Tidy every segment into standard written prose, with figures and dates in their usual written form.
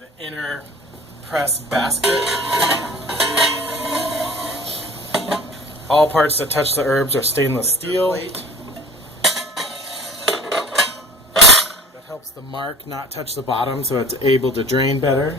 the inner press basket. All parts that touch the herbs are stainless steel. That helps the mark not touch the bottom so it's able to drain better.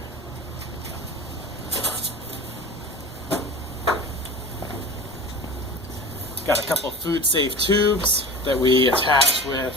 Got a couple food safe tubes that we attach with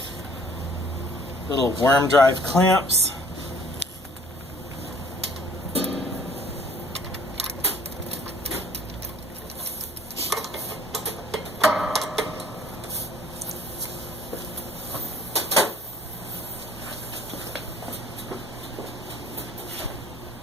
little worm drive clamps.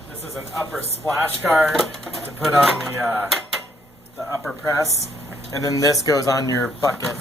This is an upper splash guard to put on the upper press, and then this goes on your bucket.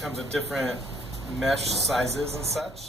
Comes with different mesh sizes and such.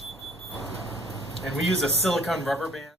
And we use a silicone rubber band.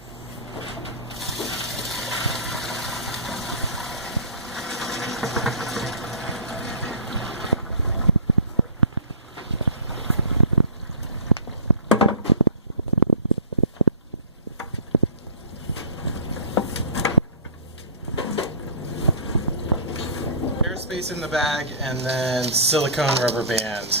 Airspace in the bag, and then silicone rubber band.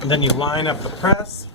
And then you line up the press.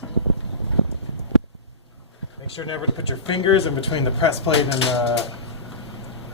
Make sure never to put your fingers in between the press plate and the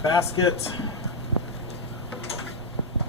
basket.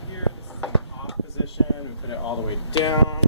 Here, this is in the off position. We put it all the way down.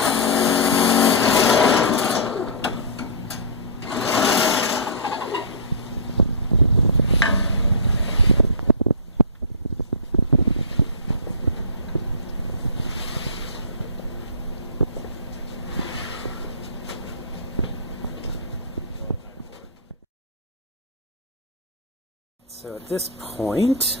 So at this point,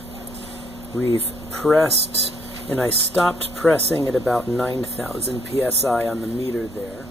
we've pressed, and I stopped pressing at about 9,000 psi on the meter there.